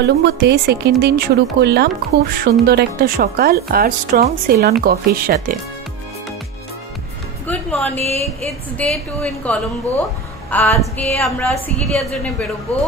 কলম্বোতে second দিন শুরু করলাম খুব সুন্দর একটা সকাল আর স্ট্রং সেলন কফির সাথে। Good morning, it's day 2 in Colombo. আজকে আমরা সিগিরিয়ার জন্য বেরোবো,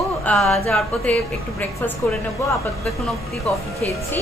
যাওয়ার পথে একটু ব্রেকফাস্ট করে নেবো। আপাতত এখন অব্দি কফি খেয়েছি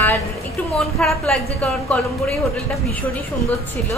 আর একটু মন খারাপ লাগছে কারণ কলম্বোর এই হোটেলটা ভীষণই সুন্দর ছিল।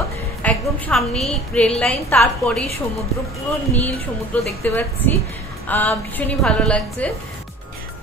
একদম সামনেই রেল লাইন, তারপরেই সমুদ্র, পুরো নীল সমুদ্র দেখতে পাচ্ছি, ভীষণই ভালো লাগছে।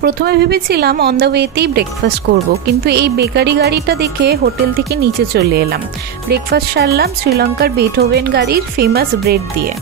প্রথমে ভেবেছিলাম অন দ্য ওয়েতেই ব্রেকফাস্ট করব, কিন্তু এই বেকারি গাড়িটা দেখে হোটেল থেকে নিচে চলে এলাম। ব্রেকফাস্ট সারলাম শ্রীলঙ্কার বেথোভেন গাড়ির ফেমাস ব্রেড দিয়ে।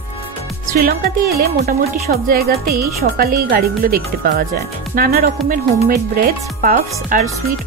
শ্রীলঙ্কাতে এলে মোটামুটি সব জায়গাতেই সকালে এই গাড়িগুলো দেখতে পাওয়া যায়। নানা রকমের হোমমেড ব্রেডস, পাফস আর সুইট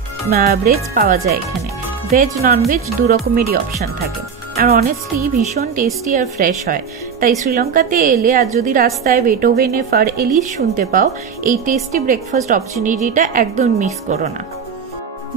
ব্রেডস পাওয়া যায় এখানে। ভেজ ননভেজ দু রকমেরই অপশান থাকে আর অনেস্টলি ভীষণ টেস্টি আর ফ্রেশ হয়। তাই শ্রীলঙ্কাতে এলে আর যদি রাস্তায় বেথোভেন আর এলিশ শুনতে পাও, এই টেস্টি ব্রেকফাস্ট অপরচুনিটিটা একদম মিস করো না।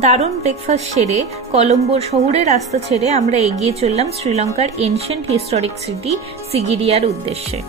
দারুণ ব্রেকফাস্ট সেরে কলম্বোর শহুরে রাস্তা ছেড়ে আমরা এগিয়ে চললাম শ্রীলঙ্কার এনশিয়েন্ট হিস্টোরিক সিটি সিগিরিয়ার উদ্দেশ্যে।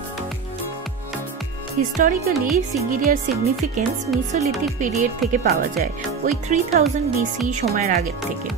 হিস্টোরিক্যালি সিগিরিয়ার সিগনিফিকেন্স মিসোলিথিক পিরিয়ড থেকে পাওয়া যায়, ওই 3000 BC সময়ের আগের থেকে।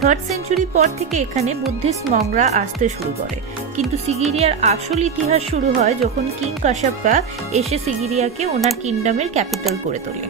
3rd সেঞ্চুরি পর থেকে এখানে বুদ্ধিস্ট মংরা আসতে শুরু করে, কিন্তু সিগিরিয়ার আসল ইতিহাস শুরু হয় যখন কিং কাশাপ্পা এসে সিগিরিয়াকে ওনার কিংডমের ক্যাপিটাল করে তোলে।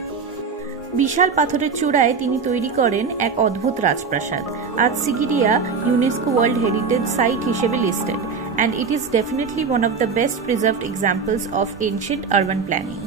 বিশাল পাথরের চূড়ায় তিনি তৈরি করেন এক অদ্ভুত রাজপ্রাসাদ। আজ Sigiriya UNESCO world heritage site হিসেবে listed and it is definitely one of the best preserved examples of ancient urban planning.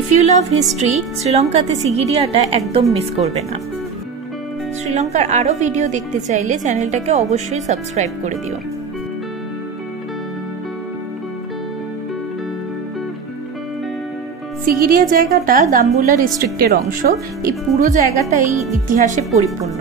If you love history, শ্রীলঙ্কাতে সিগিরিয়াটা একদম মিস করবে না। শ্রীলঙ্কার আরো ভিডিও দেখতে চাইলে চ্যানেলটাকে অবশ্যই সাবস্ক্রাইব করে দিও। সিগিরিয়া জায়গাটা দাম্বুলা ডিস্ট্রিক্টের অংশ। এই পুরো জায়গাটা এই ইতিহাসে পরিপূর্ণ।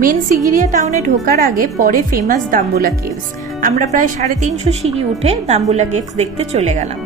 মেন সিগিরিয়া টাউনে ঢোকার আগে পরে ফেমাস দাম্বুলা কেভস। আমরা প্রায় 350 সিঁড়ি উঠে দাম্বুলা কেভস দেখতে চলে গেলাম।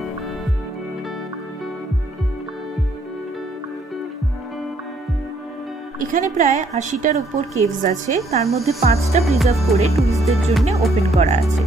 এখানে প্রায় 80টার উপর কেভস আছে, তার মধ্যে 5টা প্রিজার্ভ করে টুরিস্টদের জন্য ওপেন করা আছে।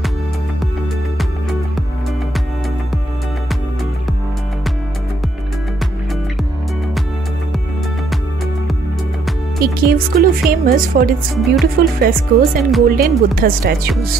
এই কেভসগুলো famous for its beautiful frescoes and golden Buddha statues.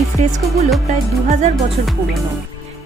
এই ফ্রেস্কোগুলো প্রায় 2000 বছর পুরনো।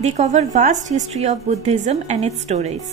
They cover vast history of Buddhism and its stories.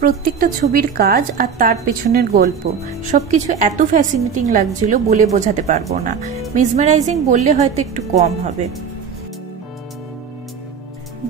প্রত্যেকটা ছবির কাজ আর তার পেছনের গল্প সবকিছু এত ফ্যাসিনেটিং লাগছিল, বলে বোঝাতে পারবো না। মেসমারাইজিং বললে হয়তো একটু কম হবে।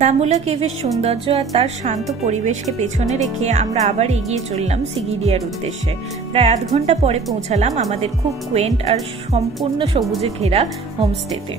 দাম্বুলা কেভের সৌন্দর্য আর তার শান্ত পরিবেশকে পেছনে রেখে আমরা আবার এগিয়ে চললাম সিগিরিয়ার উদ্দেশ্যে। প্রায় আধ ঘন্টা পরে পৌঁছালাম আমাদের খুব কোয়েন্ট আর সম্পূর্ণ সবুজে ঘেরা হোমস্টেতে।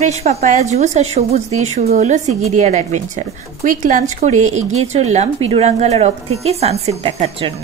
ফ্রেশ পাপায়া জুস আর সবুজ দিয়ে শুরু হলো সিগিরিয়ার অ্যাডভেঞ্চার। কুইক লাঞ্চ করে এগিয়ে চললাম পিডুরাঙ্গালা রক থেকে সানসেট দেখার জন্য।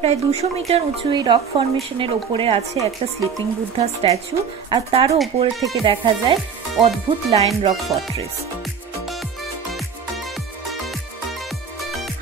প্রায় 200 মিটার উঁচু এই রক ফরমেশনের ওপরে আছে একটা স্লিপিং বুদ্ধা স্ট্যাচু, আর তারও ওপরে থেকে দেখা যায় অদ্ভুত লায়ন রক ফর্ট্রেস।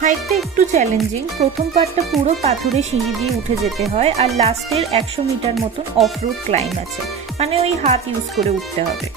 হাইটটা একটু চ্যালেঞ্জিং। প্রথম পার্টটা পুরো পাথুরে সিঁড়ি দিয়ে উঠে যেতে হয়, আর লাস্টের 100 মিটার মতন অফ রোড ক্লাইম্ব আছে, মানে ওই হাত ইউজ করে উঠতে হবে।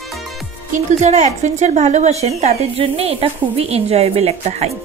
কিন্তু যারা অ্যাডভেঞ্চার ভালোবাসেন তাদের জন্য এটা খুবই এনজয়েবল একটা হাইক।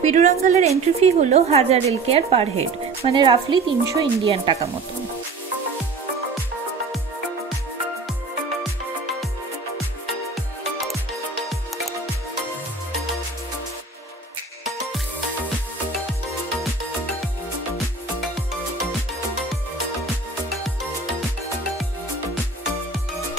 পিডুরাঙ্গালের এন্ট্রি ফি হলো 1000 LKR পার হেড, মানে রাফলি 300 ইন্ডিয়ান টাকা মতন।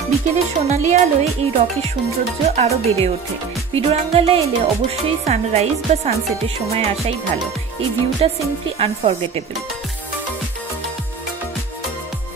বিকেলের সোনালি আলোয় এই রকের সৌন্দর্য আরো বেড়ে ওঠে। পিডুরাঙ্গালা এলে অবশ্যই সানরাইজ বা সানসেটের সময় আসাই ভালো। এই ভিউটা সিম্পলি আনফরগেটেবল।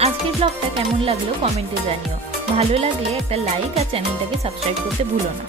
আজকের ব্লগটা কেমন লাগলো কমেন্টে জানিও। ভালো লাগলে একটা লাইক আর চ্যানেলটাকে সাবস্ক্রাইব করতে ভুলো না।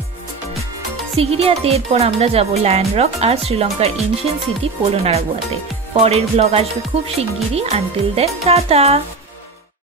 সিগিরিয়াতে এরপর আমরা যাব লায়ন রক আর শ্রীলঙ্কার এনশিয়েন্ট সিটি পোলোনারাগুয়াতে। পরের ব্লগ আসবে খুব শিগগিরই। Until then tata.